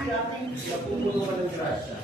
Napupuno ka ng grasya.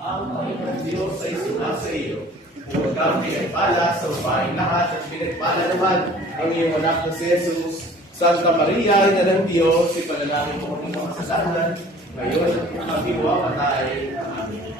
Ang Panginoon Diyos ay sumasa iyo. Huwag kang pinagpala sa babaeng lahat at pinagpala naman ang iyong anak na si Jesus. Santa Maria, Ina ng Diyos, ipanalangin mo kami mga kasalanan, ngayon at kami matay. Amen.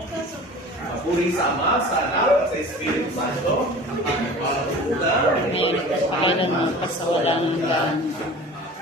Papuri sa Ama, sa Anak, at sa Espiritu Santo, ang pagpapuna, Amen. Pagpapailan ng kasawalang hanggan.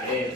Amen.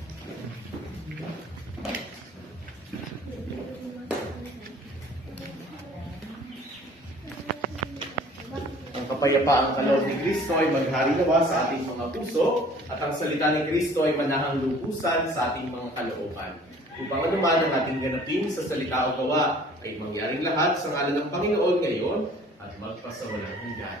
Ang kapayapaang kaloob ni Kristo ay maghari nawa sa ating mga puso at ang salita ni Kristo ay manahang lubusan sa ating mga kalooban. Upang anuman ang ating ganapin sa salita o gawa ay mangyaring lahat sa ngalan ng Panginoon ngayon at magpasawalang hanggan.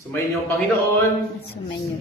Sumayin niyo ang Panginoon. Sumainyo.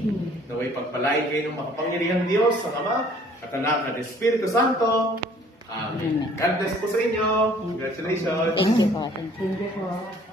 Naway pagpalain kayo ng makapangyarihang Diyos, ang Ama, at Anak at Espiritu Santo. Amen. God bless po sa inyo. Congratulations. Thank you po. Thank you. Thank you po.